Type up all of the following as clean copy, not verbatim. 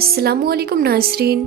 السلام علیکم ناظرین۔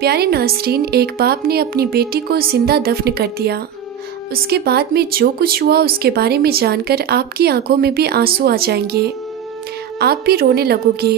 پیارے ناظرین، ایک باپ نے اپنی بیٹی کو زندہ دفن کر دیا۔ اس کے بعد میں جو کچھ ہوا اس کے بارے میں جان کر آپ کی آنکھوں میں بھی آنسو آ جائیں گے، آپ بھی رونے لگو گے۔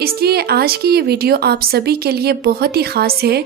اس لیے آج کی یہ ویڈیو آپ سبھی کے لیے بہت ہی خاص ہے،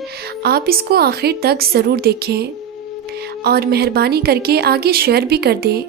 آپ اس کو آخر تک ضرور دیکھیں اور مہربانی کر کے آگے شیئر بھی کر دیں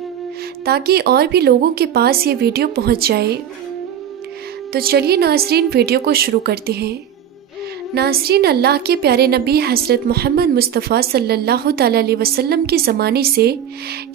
تاکہ اور بھی لوگوں کے پاس یہ ویڈیو پہنچ جائے۔ تو چلیے ناظرین، ویڈیو کو شروع کرتے ہیں۔ ناظرین، اللہ کے پیارے نبی حضرت محمد مصطفیٰ صلی اللہ تعالیٰ علیہ وسلم کے زمانے سے،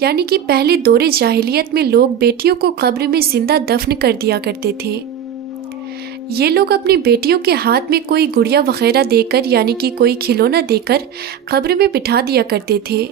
یعنی کہ پہلے دور جاہلیت میں لوگ بیٹیوں کو قبر میں زندہ دفن کر دیا کرتے تھے۔ یہ لوگ اپنی بیٹیوں کے ہاتھ میں کوئی گڑیا وغیرہ دے کر، یعنی کہ کوئی کھلونا دے کر قبر میں بٹھا دیا کرتے تھے۔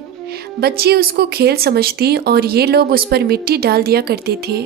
بچے اس کو کھیل سمجھتی اور یہ لوگ اس پر مٹی ڈال دیا کرتے تھے۔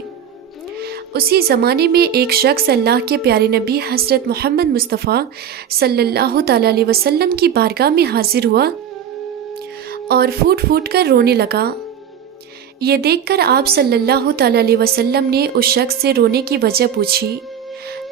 اسی زمانے میں ایک شخص اللہ کے پیارے نبی حضرت محمد مصطفیٰ صلی اللہ تعالیٰ علیہ وسلم کی بارگاہ میں حاضر ہوا اور پھوٹ پھوٹ کر رونے لگا۔ یہ دیکھ کر آپ صلی اللہ تعالیٰ علیہ وسلم نے اس شخص سے رونے کی وجہ پوچھی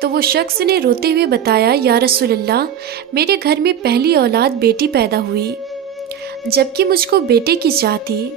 تو وہ شخص نے روتے ہوئے بتایا، یا رسول اللہ، میرے گھر میں پہلی اولاد بیٹی پیدا ہوئی، جبکہ مجھ کو بیٹے کی چاہ تھی۔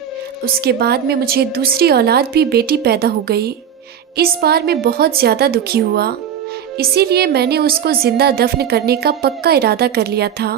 اس کے بعد میں مجھے دوسری اولاد بھی بیٹی پیدا ہو گئی۔ اس بار میں بہت زیادہ دکھی ہوا، اسی لیے میں نے اس کو زندہ دفن کرنے کا پکا ارادہ کر لیا تھا۔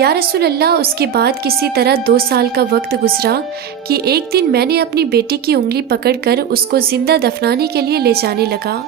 یا رسول اللہ، اس کے بعد کسی طرح 2 سال کا وقت گزرا کہ ایک دن میں نے اپنی بیٹی کی انگلی پکڑ کر اس کو زندہ دفنانے کے لیے لے جانے لگا۔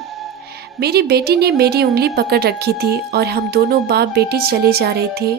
میری بیٹی نے میری انگلی پکڑ رکھی تھی اور ہم دونوں باپ بیٹی چلے جا رہے تھے۔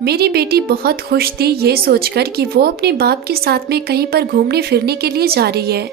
میری بیٹی بہت خوش تھی یہ سوچ کر کہ وہ اپنے باپ کے ساتھ میں کہیں پر گھومنے پھرنے کے لیے جا رہی ہے۔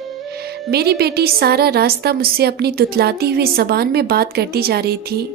میری بیٹی سارا راستہ مجھ سے اپنی تتلاتی ہوئی زبان میں بات کرتی جا رہی تھی۔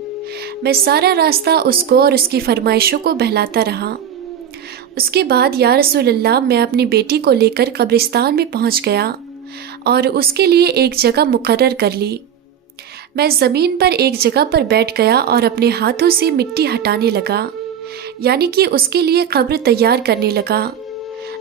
میں سارا راستہ اس کو اور اس کی فرمائشوں کو بہلاتا رہا۔ اس کے بعد یا رسول اللہ، میں اپنی بیٹی کو لے کر قبرستان میں پہنچ گیا اور اس کے لیے ایک جگہ مقرر کر لی۔ میں زمین پر ایک جگہ پر بیٹھ گیا اور اپنے ہاتھوں سے مٹی ہٹانے لگا، یعنی کہ اس کے لیے قبر تیار کرنے لگا۔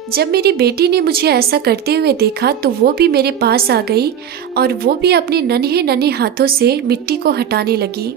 جب میری بیٹی نے مجھے ایسا کرتے ہوئے دیکھا تو وہ بھی میرے پاس آ گئی اور وہ بھی اپنے ننھے ہاتھوں سے مٹی کو ہٹانے لگی۔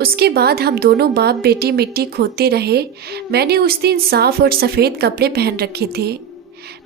اس کے بعد ہم دونوں باپ بیٹی مٹی کھودتے رہے۔ میں نے اس دن صاف اور سفید کپڑے پہن رکھے تھے۔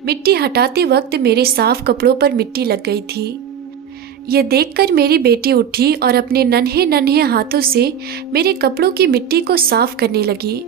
مٹی ہٹاتے وقت میرے صاف کپڑوں پر مٹی لگ گئی تھی۔ یہ دیکھ کر میری بیٹی اٹھی اور اپنے ننھے ہاتھوں سے میرے کپڑوں کی مٹی کو صاف کرنے لگی۔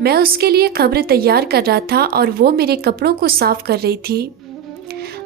میں اس کے لیے قبر تیار کر رہا تھا اور وہ میرے کپڑوں کو صاف کر رہی تھی۔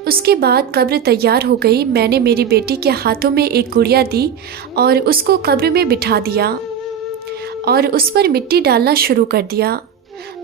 اس کے بعد قبر تیار ہو گئی۔ میں نے میری بیٹی کے ہاتھوں میں ایک گڑیا دی اور اس کو قبر میں بٹھا دیا اور اس پر مٹی ڈالنا شروع کر دیا۔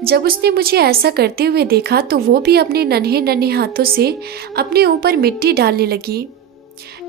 جب اس نے مجھے ایسا کرتے ہوئے دیکھا تو وہ بھی اپنے ننھے ہاتھوں سے اپنے اوپر مٹی ڈالنے لگی۔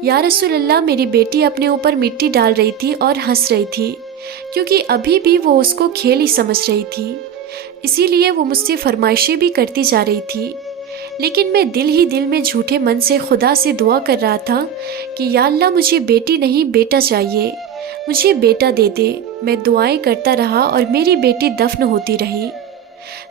یا رسول اللہ، میری بیٹی اپنے اوپر مٹی ڈال رہی تھی اور ہنس رہی تھی، کیونکہ ابھی بھی وہ اس کو کھیل ہی سمجھ رہی تھی، اسی لیے وہ مجھ سے فرمائشیں بھی کرتی جا رہی تھی۔ لیکن میں دل ہی دل میں جھوٹے من سے خدا سے دعا کر رہا تھا کہ یا اللہ، مجھے بیٹی نہیں بیٹا چاہیے، مجھے بیٹا دے دے۔ میں دعائیں کرتا رہا اور میری بیٹی دفن ہوتی رہی۔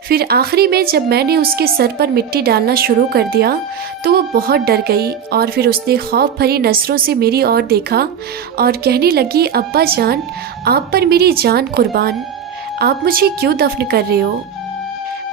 پھر آخری میں جب میں نے اس کے سر پر مٹی ڈالنا شروع کر دیا تو وہ بہت ڈر گئی اور پھر اس نے خوف بھری نظروں سے میری اور دیکھا اور کہنے لگی، ابا جان، آپ پر میری جان قربان، آپ مجھے کیوں دفن کر رہے ہو؟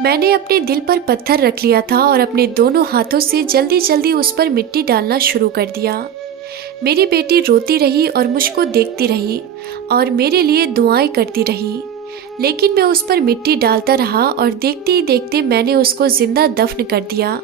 میں نے اپنے دل پر پتھر رکھ لیا تھا اور اپنے دونوں ہاتھوں سے جلدی جلدی اس پر مٹی ڈالنا شروع کر دیا۔ میری بیٹی روتی رہی اور مجھ کو دیکھتی رہی اور میرے لیے دعائیں کرتی رہی، لیکن میں اس پر مٹی ڈالتا رہا اور دیکھتے ہی دیکھتے میں نے اس کو زندہ دفن کر دیا۔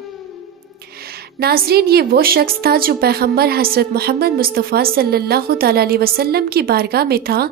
ناظرین، یہ وہ شخص تھا جو پیغمبر حضرت محمد مصطفیٰ صلی اللہ تعالیٰ علیہ وسلم کی بارگاہ میں تھا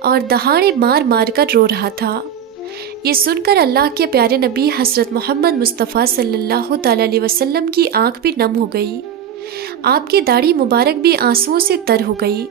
اور دہاڑے مار مار کر رو رہا تھا۔ یہ سن کر اللہ کے پیارے نبی حضرت محمد مصطفیٰ صلی اللہ تعالیٰ علیہ وسلم کی آنکھ بھی نم ہو گئی، آپ کی داڑھی مبارک بھی آنسوؤں سے تر ہو گئی۔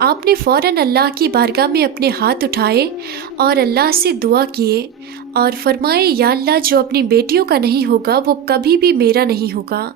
آپ نے فوراً اللہ کی بارگاہ میں اپنے ہاتھ اٹھائے اور اللہ سے دعا کیے اور فرمائے، یا اللہ، جو اپنی بیٹیوں کا نہیں ہوگا وہ کبھی بھی میرا نہیں ہوگا،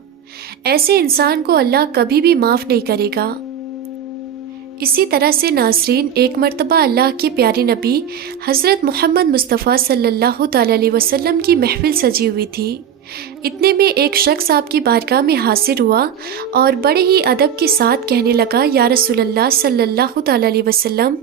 ایسے انسان کو اللہ کبھی بھی معاف نہیں کرے گا۔ اسی طرح سے ناظرین، ایک مرتبہ اللہ کے پیارے نبی حضرت محمد مصطفیٰ صلی اللہ تعالیٰ علیہ وسلم کی محفل سجی ہوئی تھی۔ اتنے میں ایک شخص آپ کی بارگاہ میں حاضر ہوا اور بڑے ہی ادب کے ساتھ کہنے لگا، یا رسول اللہ صلی اللہ تعالیٰ علیہ وسلم،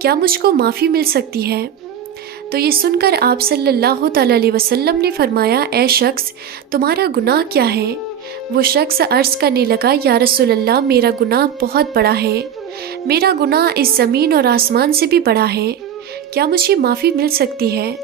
کیا مجھ کو معافی مل سکتی ہے؟ تو یہ سن کر آپ صلی اللہ تعالیٰ علیہ وسلم نے فرمایا، اے شخص، تمہارا گناہ کیا ہے؟ وہ شخص عرض کرنے لگا، یا رسول اللہ، میرا گناہ بہت بڑا ہے، میرا گناہ اس زمین اور آسمان سے بھی بڑا ہے، کیا مجھے معافی مل سکتی ہے؟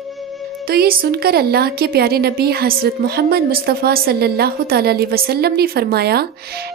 تو یہ سن کر اللہ کے پیارے نبی حضرت محمد مصطفیٰ صلی اللہ تعالیٰ علیہ وسلم نے فرمایا،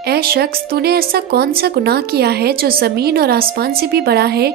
اے شخص، تو نے ایسا کون سا گناہ کیا ہے جو زمین اور آسمان سے بھی بڑا ہے؟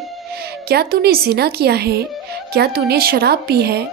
کیا تو نے زنا کیا ہے؟ کیا تو نے شراب پی ہے؟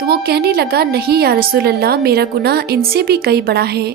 تو وہ کہنے لگا، نہیں یا رسول اللہ، میرا گناہ ان سے بھی کئی بڑا ہے۔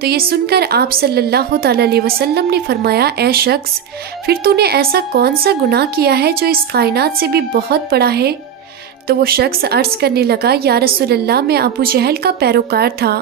تو یہ سن کر آپ صلی اللہ تعالیٰ علیہ وسلم نے فرمایا، اے شخص، پھر تو نے ایسا کون سا گناہ کیا ہے جو اس کائنات سے بھی بہت بڑا ہے؟ تو وہ شخص عرض کرنے لگا، یا رسول اللہ، میں ابو جہل کا پیروکار تھا،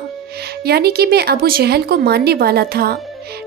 یعنی کہ میں ابو جہل کو ماننے والا تھا۔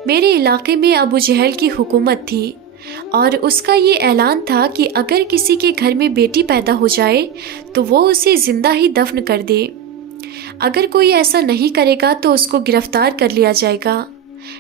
میرے علاقے میں ابو جہل کی حکومت تھی اور اس کا یہ اعلان تھا کہ اگر کسی کے گھر میں بیٹی پیدا ہو جائے تو وہ اسے زندہ ہی دفن کر دے، اگر کوئی ایسا نہیں کرے گا تو اس کو گرفتار کر لیا جائے گا۔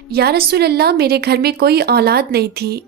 یا رسول اللہ، میرے گھر میں کوئی اولاد نہیں تھی،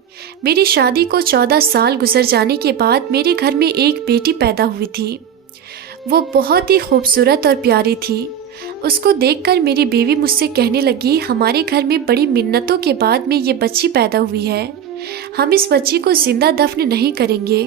میری شادی کو 14 سال گزر جانے کے بعد میرے گھر میں ایک بیٹی پیدا ہوئی تھی، وہ بہت ہی خوبصورت اور پیاری تھی۔ اس کو دیکھ کر میری بیوی مجھ سے کہنے لگی، ہمارے گھر میں بڑی منتوں کے بعد میں یہ بچی پیدا ہوئی ہے، ہم اس بچی کو زندہ دفن نہیں کریں گے۔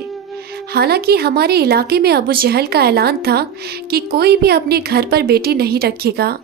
حالانکہ ہمارے علاقے میں ابو جہل کا اعلان تھا کہ کوئی بھی اپنے گھر پر بیٹی نہیں رکھے گا،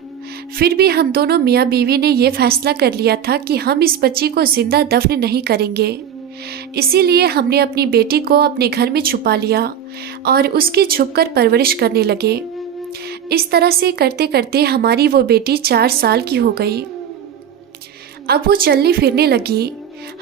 پھر بھی ہم دونوں میاں بیوی نے یہ فیصلہ کر لیا تھا کہ ہم اس بچی کو زندہ دفن نہیں کریں گے۔ اسی لیے ہم نے اپنی بیٹی کو اپنے گھر میں چھپا لیا اور اس کی چھپ کر پرورش کرنے لگے۔ اس طرح سے کرتے کرتے ہماری وہ بیٹی 4 سال کی ہو گئی۔ اب وہ چلنے پھرنے لگی،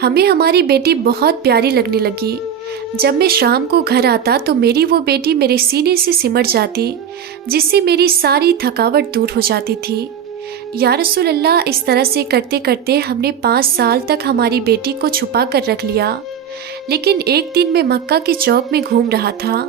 ہمیں ہماری بیٹی بہت پیاری لگنے لگی۔ جب میں شام کو گھر آتا تو میری وہ بیٹی میرے سینے سے سمٹ جاتی، جس سے میری ساری تھکاوٹ دور ہو جاتی تھی۔ یا رسول اللہ، اس طرح سے کرتے کرتے ہم نے 5 سال تک ہماری بیٹی کو چھپا کر رکھ لیا۔ لیکن ایک دن میں مکہ کے چوک میں گھوم رہا تھا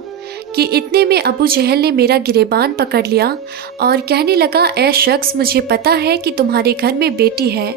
کہ اتنے میں ابو جہل نے میرا گریبان پکڑ لیا اور کہنے لگا، اے شخص، مجھے پتا ہے کہ تمہارے گھر میں بیٹی ہے،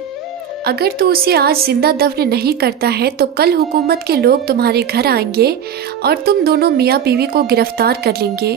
اگر تو اسے آج زندہ دفن نہیں کرتا ہے تو کل حکومت کے لوگ تمہارے گھر آئیں گے اور تم دونوں میاں بیوی کو گرفتار کر لیں گے۔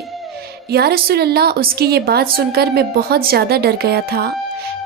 یا رسول اللہ، اس کی یہ بات سن کر میں بہت زیادہ ڈر گیا تھا،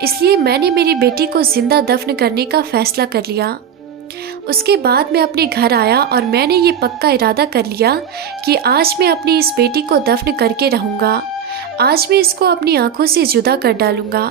اس لیے میں نے میری بیٹی کو زندہ دفن کرنے کا فیصلہ کر لیا۔ اس کے بعد میں اپنے گھر آیا اور میں نے یہ پکا ارادہ کر لیا کہ آج میں اپنی اس بیٹی کو دفن کر کے رہوں گا، آج میں اس کو اپنی آنکھوں سے جدا کر ڈالوں گا۔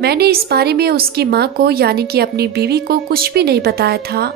میں نے اس بارے میں اس کی ماں کو، یعنی کہ اپنی بیوی کو، کچھ بھی نہیں بتایا تھا۔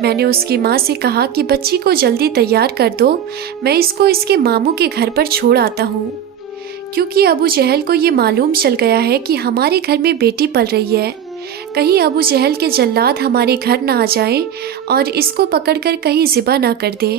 میں نے اس کی ماں سے کہا کہ بچی کو جلدی تیار کر دو، میں اس کو اس کے ماموں کے گھر پر چھوڑ آتا ہوں، کیونکہ ابو جہل کو یہ معلوم چل گیا ہے کہ ہمارے گھر میں بیٹی پل رہی ہے، کہیں ابو جہل کے جلاد ہمارے گھر نہ آ جائیں اور اس کو پکڑ کر کہیں ذبح نہ کر دیں۔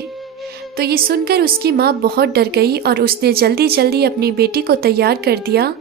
تو یہ سن کر اس کی ماں بہت ڈر گئی اور اس نے جلدی جلدی اپنی بیٹی کو تیار کر دیا،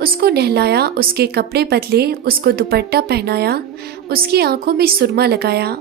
اس کو نہلایا، اس کے کپڑے بدلے، اس کو دوپٹہ پہنایا، اس کی آنکھوں میں سرما لگایا۔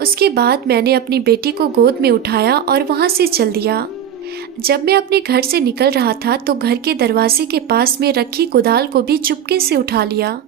اس کے بعد میں نے اپنی بیٹی کو گود میں اٹھایا اور وہاں سے چل دیا۔ جب میں اپنے گھر سے نکل رہا تھا تو گھر کے دروازے کے پاس میں رکھی کدال کو بھی چپکے سے اٹھا لیا،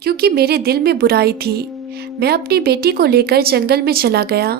کیونکہ میرے دل میں برائی تھی۔ میں اپنی بیٹی کو لے کر جنگل میں چلا گیا،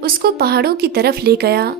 اس کو پہاڑوں کی طرف لے گیا۔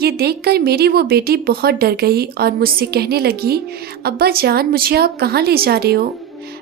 یہ دیکھ کر میری وہ بیٹی بہت ڈر گئی اور مجھ سے کہنے لگی، ابا جان، مجھے آپ کہاں لے جا رہے ہو؟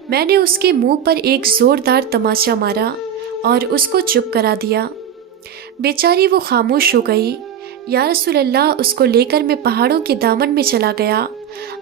میں نے اس کے منہ پر ایک زوردار تماچا مارا اور اس کو چپ کرا دیا۔ بیچاری وہ خاموش ہو گئی۔ یا رسول اللہ، اس کو لے کر میں پہاڑوں کے دامن میں چلا گیا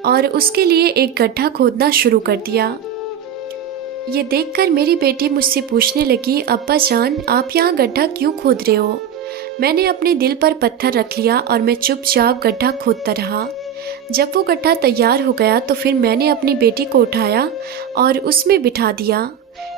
اور اس کے لیے ایک گڈھا کھودنا شروع کر دیا۔ یہ دیکھ کر میری بیٹی مجھ سے پوچھنے لگی، ابا جان، آپ یہاں گڈھا کیوں کھود رہے ہو؟ میں نے اپنے دل پر پتھر رکھ لیا اور میں چپ چاپ گڈھا کھودتا رہا۔ جب وہ گڈھا تیار ہو گیا تو پھر میں نے اپنی بیٹی کو اٹھایا اور اس میں بٹھا دیا۔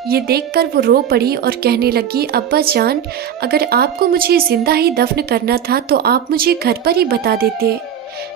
یہ دیکھ کر وہ رو پڑی اور کہنے لگی، ابا جان، اگر آپ کو مجھے زندہ ہی دفن کرنا تھا تو آپ مجھے گھر پر ہی بتا دیتے،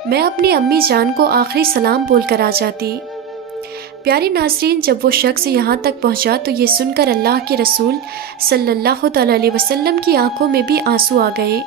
میں اپنی امی جان کو آخری سلام بول کر آ جاتی۔ پیارے ناظرین، جب وہ شخص یہاں تک پہنچا تو یہ سن کر اللہ کے رسول صلی اللہ تعالیٰ علیہ وسلم کی آنکھوں میں بھی آنسو آ گئے،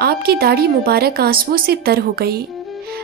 آپ کی داڑھی مبارک آنسوؤں سے تر ہو گئی۔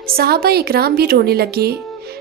صحابہ اکرام بھی رونے لگے۔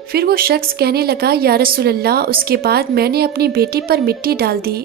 پھر وہ شخص کہنے لگا یا رسول اللہ، اس کے بعد میں نے اپنی بیٹی پر مٹی ڈال دی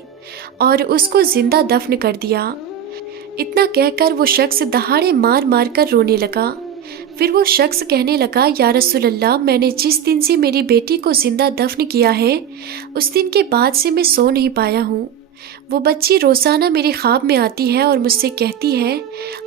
اور اس کو زندہ دفن کر دیا۔ اتنا کہہ کر وہ شخص دہاڑے مار مار کر رونے لگا۔ پھر وہ شخص کہنے لگا یا رسول اللہ، میں نے جس دن سے میری بیٹی کو زندہ دفن کیا ہے اس دن کے بعد سے میں سو نہیں پایا ہوں۔ وہ بچی روزانہ میرے خواب میں آتی ہے اور مجھ سے کہتی ہے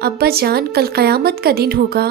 ابا جان کل قیامت کا دن ہوگا،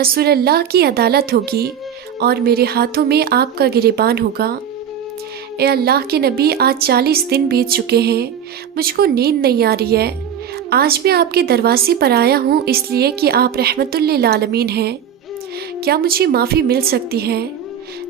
رسول اللہ کی عدالت ہوگی اور میرے ہاتھوں میں آپ کا گریبان ہوگا۔ اے اللہ کے نبی، آج 40 دن بیت چکے ہیں، مجھ کو نیند نہیں آ رہی ہے۔ آج میں آپ کے دروازے پر آیا ہوں اس لیے کہ آپ رحمت للعالمین ہیں، کیا مجھے معافی مل سکتی ہے؟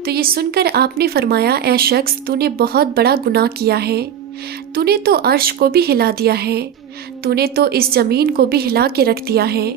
تو یہ سن کر آپ نے فرمایا اے شخص، تو نے بہت بڑا گناہ کیا ہے، تو نے تو عرش کو بھی ہلا دیا ہے، تو نے تو اس زمین کو بھی ہلا کے رکھ دیا ہے۔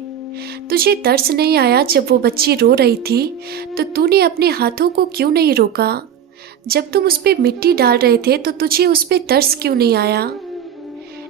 تجھے ترس نہیں آیا جب وہ بچی رو رہی تھی تو نے اپنے ہاتھوں کو کیوں نہیں روکا؟ جب تم اس پہ مٹی ڈال رہے تھے تو تجھے اس پہ ترس کیوں نہیں آیا؟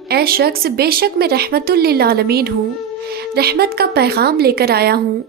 اے شخص، بے شک میں رحمت للعالمین ہوں، رحمت کا پیغام لے کر آیا ہوں۔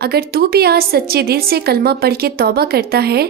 اگر تو بھی آج سچے دل سے کلمہ پڑھ کے توبہ کرتا ہے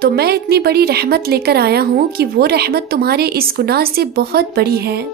تو میں اتنی بڑی رحمت لے کر آیا ہوں کہ وہ رحمت تمہارے اس گناہ سے بہت بڑی ہے۔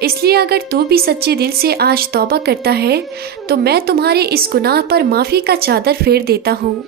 اس لیے اگر تو بھی سچے دل سے آج توبہ کرتا ہے تو میں تمہارے اس گناہ پر معافی کا چادر پھیر دیتا ہوں۔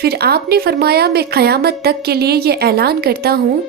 پھر آپ نے فرمایا میں قیامت تک کے لیے یہ اعلان کرتا ہوں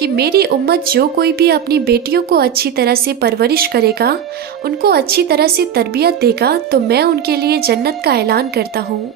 کہ میری امت جو کوئی بھی اپنی بیٹیوں کو اچھی طرح سے پرورش کرے گا، ان کو اچھی طرح سے تربیت دے گا تو میں ان کے لیے جنت کا اعلان کرتا ہوں۔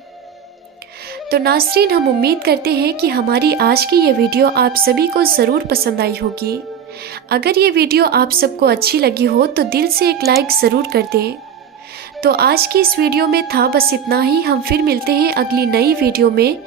تو ناظرین، ہم امید کرتے ہیں کہ ہماری آج کی یہ ویڈیو آپ سبھی کو ضرور پسند آئی ہوگی۔ اگر یہ ویڈیو آپ سب کو اچھی لگی ہو تو دل سے ایک لائک ضرور کر دیں۔ تو آج کی اس ویڈیو میں تھا بس اتنا ہی، ہم پھر ملتے ہیں اگلی نئی ویڈیو میں،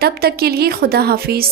تب تک کے لیے خدا حافظ۔